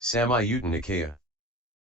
Samyutta Nikaya.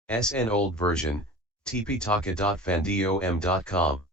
SN Old Version, tpitaka.fandom.com.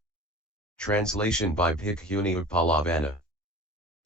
Translation by Bhikkhuni Uppalavanna.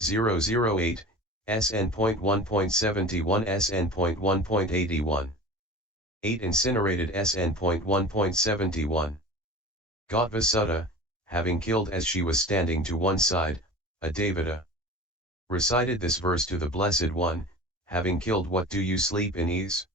008, SN.1.71 8 Incinerated SN.1.71. Gotama Sutta, having killed as she was standing to one side, a devata. Recited this verse to the Blessed One, having killed what do you sleep in ease?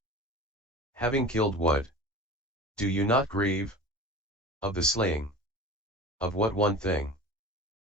Having killed what? Do you not grieve? Of the slaying. Of what one thing?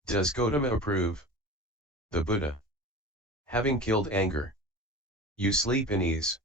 Does Gotama approve? The Buddha. Having killed anger. You sleep in ease.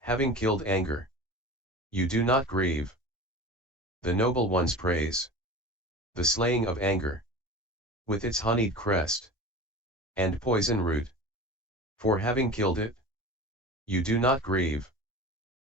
Having killed anger. You do not grieve. The Noble One's praise. The slaying of anger. With its honeyed crest. And poison root. For having killed it. You do not grieve.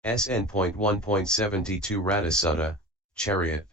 SN.1.72 Ratha Sutta, Chariot.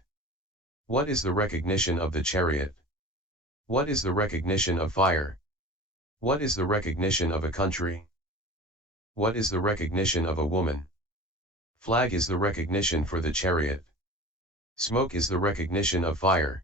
What is the recognition of the chariot? What is the recognition of fire? What is the recognition of a country? What is the recognition of a woman? Flag is the recognition for the chariot. Smoke is the recognition of fire.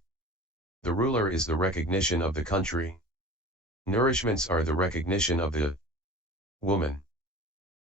The ruler is the recognition of the country. Nourishments are the recognition of the woman.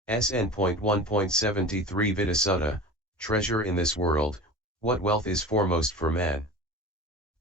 SN.1.73 Vitta Sutta, treasure in this world, what wealth is foremost for man?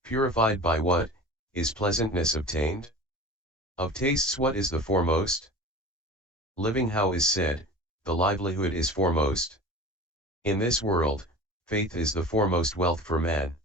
Purified by what, is pleasantness obtained? Of tastes what is the foremost? Living how is said, the livelihood is foremost. In this world, faith is the foremost wealth for man.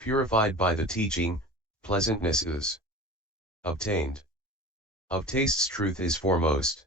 Purified by the teaching, pleasantness is obtained. Of tastes truth is foremost.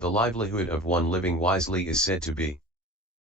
The livelihood of one living wisely is said to be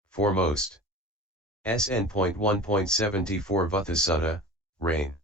foremost. SN.1.74 Vitta Sutta, rain.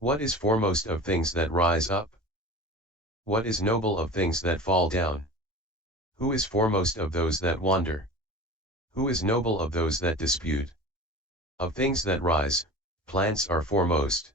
What is foremost of things that rise up? What is noble of things that fall down? Who is foremost of those that wander? Who is noble of those that dispute? Of things that rise, plants are foremost.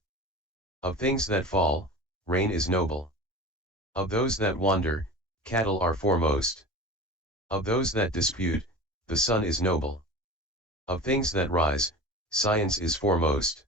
Of things that fall, rain is noble. Of those that wander, cattle are foremost. Of those that dispute, the sun is noble. Of things that rise, science is foremost.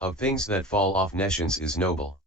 Of things that fall off, nescience is noble.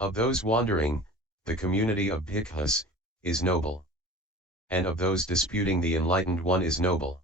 Of those wandering, the community of bhikkhus is noble. And of those disputing, the enlightened one is noble.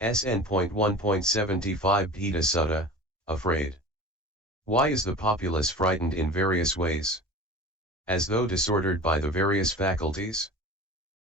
SN.1.75 Vitta Sutta, afraid. Why is the populace frightened in various ways? As though disordered by the various faculties?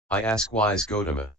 I ask wise Gotama.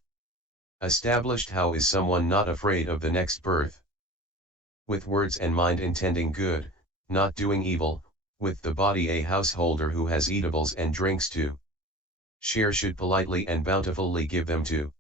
Established how is someone not afraid of the next birth? With words and mind intending good, not doing evil, with the body a householder who has eatables and drinks to share should politely and bountifully give them to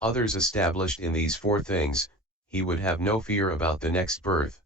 others. Established in these four things, he would have no fear about the next birth.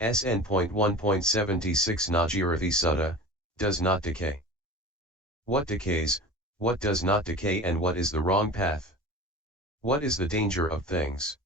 SN.1.76 Najirathi Sutta, does not decay. What decays, what does not decay, and what is the wrong path? What is the danger of things?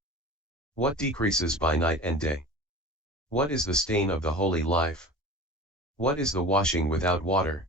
What decreases by night and day? What is the stain of the holy life? What is the washing without water?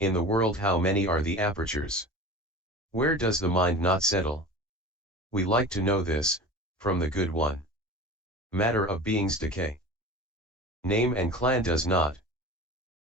In the world how many are the apertures? Where does the mind not settle? We like to know this, from the good one. Matter of beings decay. Name and clan does not.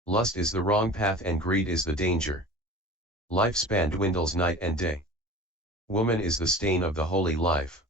Lust is the wrong path and greed is the danger. Lifespan dwindles night and day. Woman is the stain of the holy life.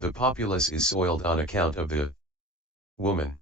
The populace is soiled on account of the woman.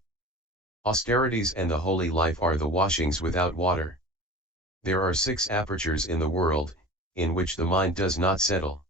Austerities and the holy life are the washings without water. There are 6 apertures in the world, in which the mind does not settle.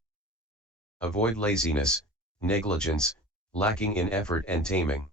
Avoid laziness, negligence, lacking in effort and taming.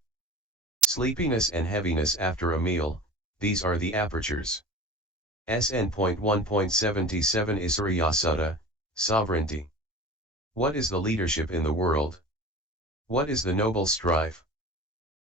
Sleepiness and heaviness after a meal, these are the apertures. SN.1.77 Isariya Sutta, sovereignty. What is the leadership in the world? What is the noble strife?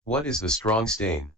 What is the strong stain?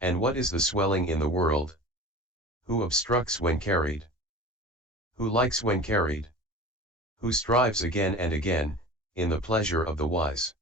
And what is the swelling in the world? Who obstructs when carried? Who likes when carried? Who strives again and again, in the pleasure of the wise?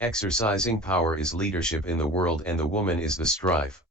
Exercising power is leadership in the world, and the woman is the strife.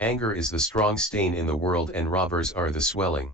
Anger is the strong stain in the world, and robbers are the swelling.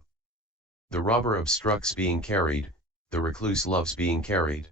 The robber obstructs being carried, the recluse loves being carried.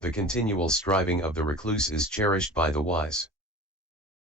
The continual striving of the recluse is cherished by the wise.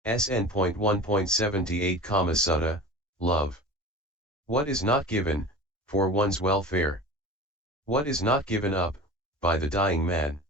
SN.1.78, Sutta, love. What is not given, for one's welfare? What is not given up, by the dying man?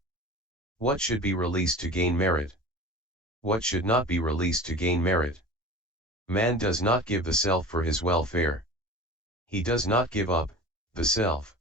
What should be released to gain merit? What should not be released to gain merit? Man does not give the self for his welfare. He does not give up, the self.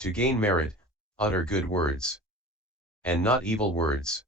To gain merit, utter good words. And not evil words.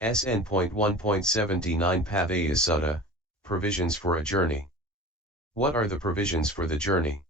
SN.1.79 Pathaya Sutta, provisions for a journey. What are the provisions for the journey?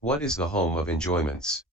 What is the home of enjoyments?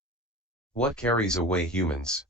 What carries away humans?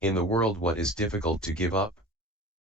In the world, what is difficult to give up?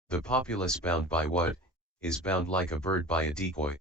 The populace bound by what, is bound like a bird by a decoy.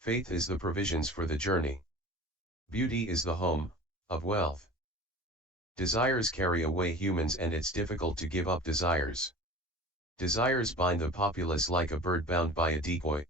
Faith is the provisions for the journey. Beauty is the home, of wealth. Desires carry away humans and it's difficult to give up desires. Desires bind the populace like a bird bound by a decoy.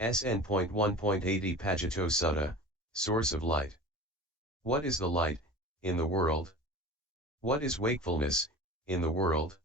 SN.1.80 Pajito Sutta, source of light. What is the light, in the world? What is wakefulness, in the world?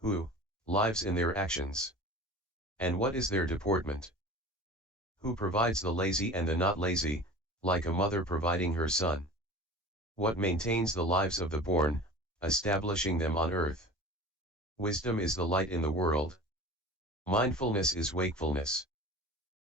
Who, lives in their actions? And what is their deportment? Who provides the lazy and the not lazy, like a mother providing her son? What maintains the lives of the born, establishing them on earth? Wisdom is the light in the world. Mindfulness is wakefulness.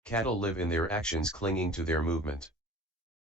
Cattle live in their actions clinging to their movement.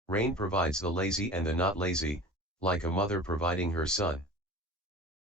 Rain provides the lazy and the not lazy, like a mother providing her son.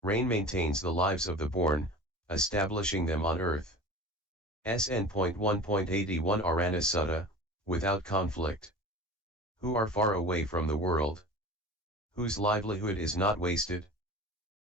Rain maintains the lives of the born, establishing them on earth. SN.1.81 Arana Sutta, without conflict. Who are far away from the world? Whose livelihood is not wasted?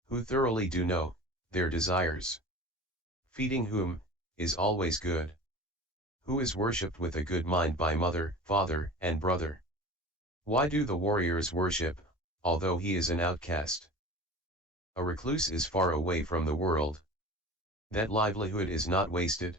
Who thoroughly do know their desires? Feeding whom is always good? Who is worshipped with a good mind by mother, father, and brother? Why do the warriors worship, although he is an outcast? A recluse is far away from the world. That livelihood is not wasted.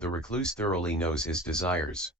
The recluse thoroughly knows his desires.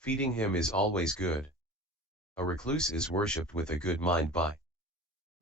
Feeding him is always good. A recluse is worshipped with a good mind by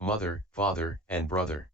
mother, father, and brother.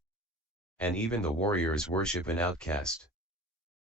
And even the warriors worship an outcast.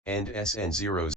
And SN0